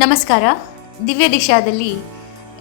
ನಮಸ್ಕಾರ. ದಿವ್ಯ ದಿಶಾದಲ್ಲಿ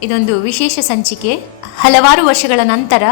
ಇದೊಂದು ವಿಶೇಷ ಸಂಚಿಕೆ. ಹಲವಾರು ವರ್ಷಗಳ ನಂತರ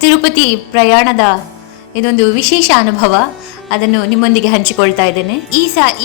ತಿರುಪತಿ ಪ್ರಯಾಣದ ಇದೊಂದು ವಿಶೇಷ ಅನುಭವ, ಅದನ್ನು ನಿಮ್ಮೊಂದಿಗೆ ಹಂಚಿಕೊಳ್ತಾ ಇದ್ದೇನೆ.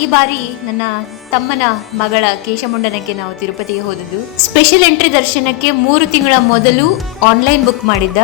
ಈ ಬಾರಿ ನನ್ನ ತಮ್ಮನ ಮಗಳ ಕೇಶಮುಂಡನಕ್ಕೆ ನಾವು ತಿರುಪತಿಗೆ ಹೋದದ್ದು. ಸ್ಪೆಷಲ್ ಎಂಟ್ರಿ ದರ್ಶನಕ್ಕೆ 3 ತಿಂಗಳ ಮೊದಲು ಆನ್ಲೈನ್ ಬುಕ್ ಮಾಡಿದ್ದ.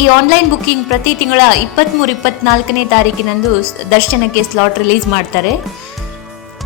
ಈ ಆನ್ಲೈನ್ ಬುಕ್ಕಿಂಗ್ ಪ್ರತಿ ತಿಂಗಳ 23-24ನೇ ತಾರೀಕಿನಂದು ದರ್ಶನಕ್ಕೆ ಸ್ಲಾಟ್ ರಿಲೀಸ್ ಮಾಡ್ತಾರೆ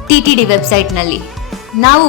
TTD ವೆಬ್ಸೈಟ್ನಲ್ಲಿ. ನಾವು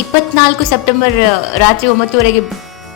24 ಸೆಪ್ಟೆಂಬರ್ ರಾತ್ರಿ 9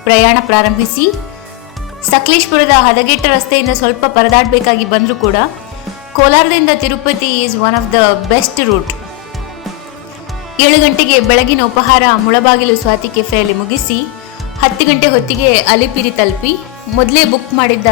ಪ್ರಯಾಣ ಪ್ರಾರಂಭಿಸಿ ಸಕಲೇಶ್ಪುರದ ಹದಗೆಟ್ಟ ರಸ್ತೆಯಿಂದ ಸ್ವಲ್ಪ ಪರದಾಡಬೇಕಾಗಿ ಬಂದರೂ ಕೂಡ ಕೋಲಾರದಿಂದ Tirupati is one of the best route. 7 ಗಂಟೆಗೆ ಬೆಳಗಿನ ಉಪಹಾರ ಮುಳಬಾಗಿಲು ಸ್ವಾತಿ ಕೆಫೆಯಲ್ಲಿ ಮುಗಿಸಿ 10 ಗಂಟೆ ಹೊತ್ತಿಗೆ ಅಲಿಪಿರಿ ತಲುಪಿ ಮೊದಲೇ ಬುಕ್ ಮಾಡಿದ್ದ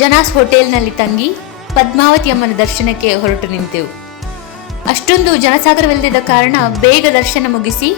ಜನಾಸ್ ಹೋಟೆಲ್ನಲ್ಲಿ ತಂಗಿ ಪದ್ಮಾವತಿ ಅಮ್ಮನ ದರ್ಶನಕ್ಕೆ ಹೊರಟು ನಿಂತೆವು. ಅಷ್ಟೊಂದು ಜನಸಾಗರವಿಲ್ಲದಿದ್ದ ಕಾರಣ ಬೇಗ ದರ್ಶನ ಮುಗಿಸಿ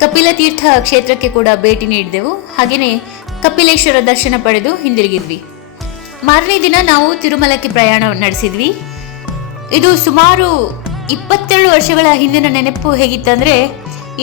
ಕಪಿಲತೀರ್ಥ ಕ್ಷೇತ್ರಕ್ಕೆ ಕೂಡ ಭೇಟಿ ನೀಡಿದೆವು. ಹಾಗೆಯೇ ಕಪಿಲೇಶ್ವರ ದರ್ಶನ ಪಡೆದು ಹಿಂದಿರುಗಿದ್ವಿ. ಮಾರನೇ ದಿನ ನಾವು ತಿರುಮಲಕ್ಕೆ ಪ್ರಯಾಣ ನಡೆಸಿದ್ವಿ. ಇದು ಸುಮಾರು 22 ವರ್ಷಗಳ ಹಿಂದಿನ ನೆನಪು. ಹೇಗಿತ್ತಂದ್ರೆ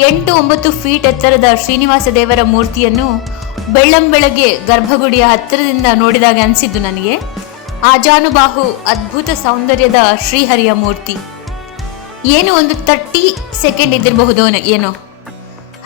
8-9 ಫೀಟ್ ಎತ್ತರದ ಶ್ರೀನಿವಾಸ ದೇವರ ಮೂರ್ತಿಯನ್ನು ಬೆಳ್ಳಂಬೆಳಗ್ಗೆ ಗರ್ಭಗುಡಿಯ ಹತ್ತಿರದಿಂದ ನೋಡಿದಾಗ ಅನಿಸಿದ್ದು ನನಗೆ ಆಜಾನುಬಾಹು ಅದ್ಭುತ ಸೌಂದರ್ಯದ ಶ್ರೀಹರಿಯ ಮೂರ್ತಿ. ಏನು ಒಂದು 30 ಸೆಕೆಂಡ್ ಇದ್ದಿರಬಹುದು ಏನೋ.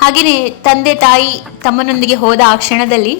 ಹಾಗೆಯೇ ತಂದೆ ತಾಯಿ ತಮ್ಮನೊಂದಿಗೆ ಹೋದ ಆ ಕ್ಷಣದಲ್ಲಿ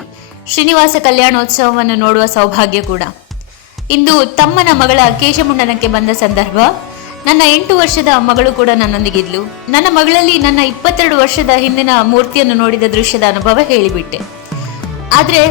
ಶ್ರೀನಿವಾಸ ಕಲ್ಯಾಣೋತ್ಸವವನ್ನು ನೋಡುವ ಸೌಭಾಗ್ಯ ಕೂಡ. ಇಂದು ತಮ್ಮನ ಮಗಳ ಕೇಶಮುಂಡನಕ್ಕೆ ಬಂದ ಸಂದರ್ಭ. ನನ್ನ 8 ವರ್ಷದ ಮಗಳು ಕೂಡ ನನ್ನೊಂದಿಗಿದ್ಲು. ನನ್ನ ಮಗಳಲ್ಲಿ ನನ್ನ 22 ವರ್ಷದ ಹಿಂದಿನ ಮೂರ್ತಿಯನ್ನು ನೋಡಿದ ದೃಶ್ಯದ ಅನುಭವ ಹೇಳಿಬಿಟ್ಟೆ. ಆದರೆ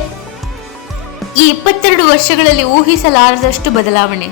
ಈ 22 ವರ್ಷಗಳಲ್ಲಿ ಊಹಿಸಲಾರದಷ್ಟು ಬದಲಾವಣೆ.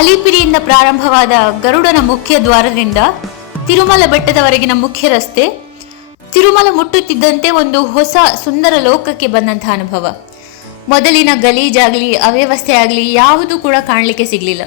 ಅಲಿಪಿರಿಯಿಂದ ಪ್ರಾರಂಭವಾದ ಗರುಡನ ಮುಖ್ಯ ದ್ವಾರದಿಂದ ತಿರುಮಲ ಬೆಟ್ಟದವರೆಗಿನ ಮುಖ್ಯ ರಸ್ತೆ, ತಿರುಮಲ ಮುಟ್ಟುತ್ತಿದ್ದಂತೆ ಒಂದು ಹೊಸ ಸುಂದರ ಲೋಕಕ್ಕೆ ಬಂದಂತಹ ಅನುಭವ. ಮೊದಲಿನ ಗಲೀಜಾಗಲಿ ಅವ್ಯವಸ್ಥೆ ಆಗಲಿ ಯಾವುದೂ ಕೂಡ ಕಾಣಲಿಕ್ಕೆ ಸಿಗಲಿಲ್ಲ.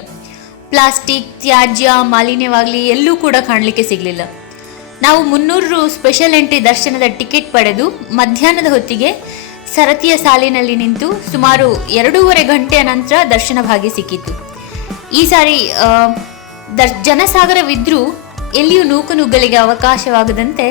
ಪ್ಲಾಸ್ಟಿಕ್, ತ್ಯಾಜ್ಯ, ಮಾಲಿನ್ಯವಾಗಲಿ ಎಲ್ಲೂ ಕೂಡ ಕಾಣಲಿಕ್ಕೆ ಸಿಗಲಿಲ್ಲ. ನಾವು 300 ರು ಸ್ಪೆಷಲ್ ಎಂಟ್ರಿ ದರ್ಶನದ ಟಿಕೆಟ್ ಪಡೆದು ಮಧ್ಯಾಹ್ನದ ಹೊತ್ತಿಗೆ ಸರತಿಯ ಸಾಲಿನಲ್ಲಿ ನಿಂತು ಸುಮಾರು 2.5 ಗಂಟೆಯ ನಂತರ ದರ್ಶನ ಭಾಗ್ಯ ಸಿಕ್ಕಿತ್ತು. ಈ ಸಾರಿ ಜನಸಾಗರವಿದ್ರೂ ಎಲ್ಲಿಯೂ ನೂಕುನುಗ್ಗಲಿಗೆ ಅವಕಾಶವಾಗದಂತೆ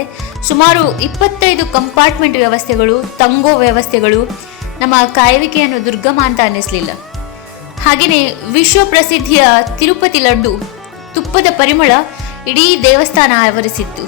ಸುಮಾರು 25 ಕಂಪಾರ್ಟ್ಮೆಂಟ್ ವ್ಯವಸ್ಥೆಗಳು, ತಂಗೋ ವ್ಯವಸ್ಥೆಗಳು ನಮ್ಮ ಕಾಯುವಿಕೆಯನ್ನು ದುರ್ಗಮ ಅಂತ ಅನ್ನಿಸಲಿಲ್ಲ. ಹಾಗೆಯೇ ವಿಶ್ವ ಪ್ರಸಿದ್ಧಿಯ ತಿರುಪತಿ ಲಡ್ಡು ತುಪ್ಪದ ಪರಿಮಳ ಇಡೀ ದೇವಸ್ಥಾನ ಆವರಿಸಿತ್ತು.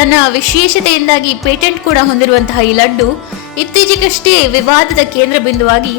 ತನ್ನ ವಿಶೇಷತೆಯಿಂದಾಗಿ ಪೇಟೆಂಟ್ ಕೂಡ ಹೊಂದಿರುವಂತಹ ಈ ಲಡ್ಡು ಇತ್ತೀಚೆಗಷ್ಟೇ ವಿವಾದದ ಕೇಂದ್ರ ಬಿಂದುವಾಗಿ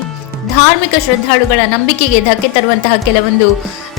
ಧಾರ್ಮಿಕ ಶ್ರದ್ಧಾಳುಗಳ ನಂಬಿಕೆಗೆ ಧಕ್ಕೆ ತರುವಂತಹ ಕೆಲವೊಂದು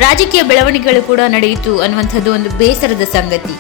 ರಾಜಕೀಯ ಬೆಳವಣಿಗೆಗಳು ಕೂಡ ನಡೆಯಿತು ಅನ್ನುವಂಥದ್ದು ಒಂದು ಬೇಸರದ ಸಂಗತಿ.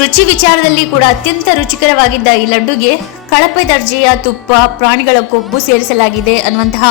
ರುಚಿ ವಿಚಾರದಲ್ಲಿ ಕೂಡ ಅತ್ಯಂತ ರುಚಿಕರವಾಗಿದ್ದ ಈ ಲಡ್ಡುಗೆ ಕಳಪೆ ದರ್ಜೆಯ ತುಪ್ಪ, ಪ್ರಾಣಿಗಳ ಕೊಬ್ಬು ಸೇರಿಸಲಾಗಿದೆ ಅನ್ನುವಂತಹ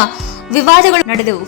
ವಿವಾದಗಳು ನಡೆದವು.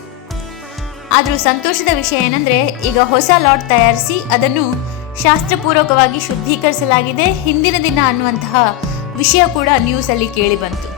ಆದರೂ ಸಂತೋಷದ ವಿಷಯ ಏನಂದ್ರೆ ಈಗ ಹೊಸ ಲಾಟ್ ತಯಾರಿಸಿ ಅದನ್ನು ಶಾಸ್ತ್ರಪೂರ್ವಕವಾಗಿ ಶುದ್ಧೀಕರಿಸಲಾಗಿದೆ. ಹಿಂದಿನ ದಿನ ಅನ್ನುವಂತಹ ವಿಷಯ ಕೂಡ ನ್ಯೂಸ್ ಅಲ್ಲಿ ಕೇಳಿ ಬಂತು.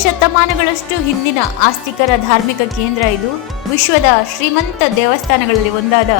ಶತಮಾನಗಳಷ್ಟು ಹಿಂದಿನ ಆಸ್ತಿಕರ ಧಾರ್ಮಿಕ ಕೇಂದ್ರ ಇದು. ವಿಶ್ವದ ಶ್ರೀಮಂತ ದೇವಸ್ಥಾನಗಳಲ್ಲಿ ಒಂದಾದ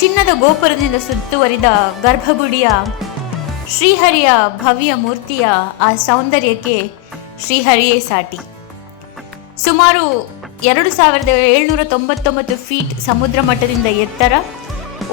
ಚಿನ್ನದ ಗೋಪುರದಿಂದ ಸುತ್ತುವರಿದ ಗರ್ಭಗುಡಿಯ ಶ್ರೀಹರಿಯ ಭವ್ಯ ಮೂರ್ತಿಯ ಆ ಸೌಂದರ್ಯಕ್ಕೆ ಶ್ರೀಹರಿಯೇ ಸಾಟಿ. ಸುಮಾರು 2799 ಫೀಟ್ ಸಮುದ್ರ ಮಟ್ಟದಿಂದ ಎತ್ತರ,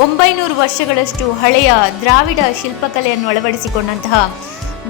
900 ವರ್ಷಗಳಷ್ಟು ಹಳೆಯ ದ್ರಾವಿಡ ಶಿಲ್ಪಕಲೆಯನ್ನು ಅಳವಡಿಸಿಕೊಂಡಂತಹ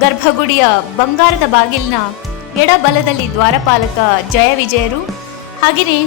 ಗರ್ಭಗುಡಿಯ ಬಂಗಾರದ ಬಾಗಿಲಿನ ಎಡಬಲದಲ್ಲಿ ದ್ವಾರಪಾಲಕ ಜಯ ವಿಜಯರು, ಹಾಗೆಯೇ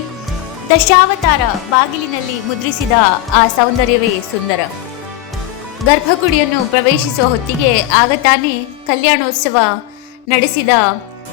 ದಶಾವತಾರ ಬಾಗಿಲಿನಲ್ಲಿ ಮುದ್ರಿಸಿದ ಆ ಸೌಂದರ್ಯವೇ ಸುಂದರ. ಗರ್ಭಗುಡಿಯನ್ನು ಪ್ರವೇಶಿಸುವ ಹೊತ್ತಿಗೆ ಆಗ ತಾನೇ ಕಲ್ಯಾಣೋತ್ಸವ ನಡೆಸಿದ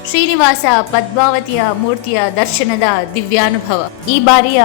ಶ್ರೀನಿವಾಸ ಪದ್ಮಾವತಿಯ ಮೂರ್ತಿಯ ದರ್ಶನದ ದಿವ್ಯಾನುಭವ. ಈ ಬಾರಿಯ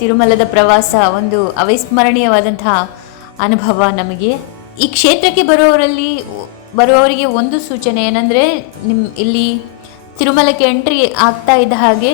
ತಿರುಮಲದ ಪ್ರವಾಸ ಒಂದು ಅವಿಸ್ಮರಣೀಯವಾದಂತಹ ಅನುಭವ ನಮಗೆ. ಈ ಕ್ಷೇತ್ರಕ್ಕೆ ಬರುವವರಿಗೆ ಒಂದು ಸೂಚನೆ ಏನಂದರೆ, ಇಲ್ಲಿ ತಿರುಮಲಕ್ಕೆ ಎಂಟ್ರಿ ಆಗ್ತಾ ಇದ್ದ ಹಾಗೆ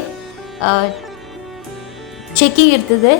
ಚೆಕಿಂಗ್ ಇರ್ತದೆ.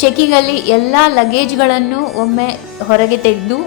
ಚೆಕಿಂಗಲ್ಲಿ ಎಲ್ಲ ಲಗೇಜ್ಗಳನ್ನು ಒಮ್ಮೆ ಹೊರಗೆ ತೆಗೆದು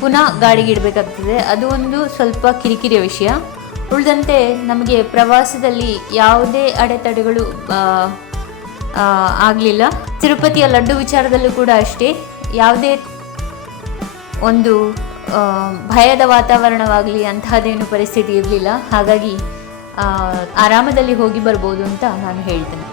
ಪುನಃ ಗಾಡಿಗೆ ಇಡಬೇಕಾಗ್ತದೆ. ಅದು ಒಂದು ಸ್ವಲ್ಪ ಕಿರಿಕಿರಿಯ ವಿಷಯ. ಉಳಿದಂತೆ ನಮಗೆ ಪ್ರವಾಸದಲ್ಲಿ ಯಾವುದೇ ಅಡೆತಡೆಗಳು ಆಗಲಿಲ್ಲ. ತಿರುಪತಿಯ ಲಡ್ಡು ವಿಚಾರದಲ್ಲೂ ಕೂಡ ಅಷ್ಟೇ, ಯಾವುದೇ ಒಂದು ಭಯದ ವಾತಾವರಣವಾಗಲಿ ಅಂತಹದ್ದೇನು ಪರಿಸ್ಥಿತಿ ಇರಲಿಲ್ಲ. ಹಾಗಾಗಿ ಆರಾಮದಲ್ಲಿ ಹೋಗಿ ಬರ್ಬೋದು ಅಂತ ನಾನು ಹೇಳ್ತೇನೆ.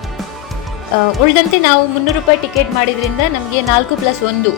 ಉಳಿದಂತೆ ನಾವು 300 ರೂಪಾಯಿ ಟಿಕೆಟ್ ಮಾಡಿದ್ರಿಂದ ನಮಗೆ 4+1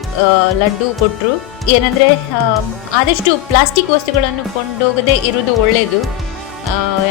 ಲಡ್ಡು ಕೊಟ್ಟರು. ಏನಂದರೆ ಆದಷ್ಟು ಪ್ಲಾಸ್ಟಿಕ್ ವಸ್ತುಗಳನ್ನು ಕೊಂಡೋಗದೇ ಇರೋದು ಒಳ್ಳೆಯದು.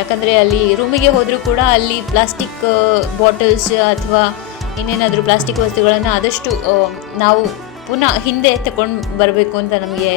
ಯಾಕಂದರೆ ಅಲ್ಲಿ ರೂಮಿಗೆ ಹೋದರೂ ಕೂಡ ಅಲ್ಲಿ ಪ್ಲಾಸ್ಟಿಕ್ ಬಾಟಲ್ಸ್ ಅಥವಾ ಇನ್ನೇನಾದರೂ ಪ್ಲಾಸ್ಟಿಕ್ ವಸ್ತುಗಳನ್ನು ಆದಷ್ಟು ನಾವು ಪುನಃ ಹಿಂದೆ ತಗೊಂಡು ಬರಬೇಕು ಅಂತ ನಮಗೆ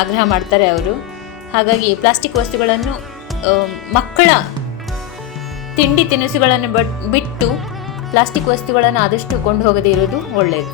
ಆಗ್ರಹ ಮಾಡ್ತಾರೆ ಅವರು. ಹಾಗಾಗಿ ಪ್ಲಾಸ್ಟಿಕ್ ವಸ್ತುಗಳನ್ನು ಮಕ್ಕಳ ತಿಂಡಿ ತಿನಿಸುಗಳನ್ನು ಬಿಟ್ಟು ಪ್ಲಾಸ್ಟಿಕ್ ವಸ್ತುಗಳನ್ನು ಆದಷ್ಟು ಕೊಂಡು ಹೋಗದೇ ಇರೋದು ಒಳ್ಳೆಯದು.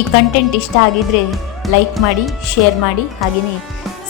ಈ ಕಂಟೆಂಟ್ ಇಷ್ಟ ಆಗಿದ್ದರೆ ಲೈಕ್ ಮಾಡಿ, ಶೇರ್ ಮಾಡಿ, ಹಾಗೆಯೇ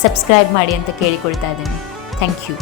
ಸಬ್ಸ್ಕ್ರೈಬ್ ಮಾಡಿ ಅಂತ ಕೇಳಿಕೊಳ್ತಾ ಇದ್ದೇನೆ. Thank you.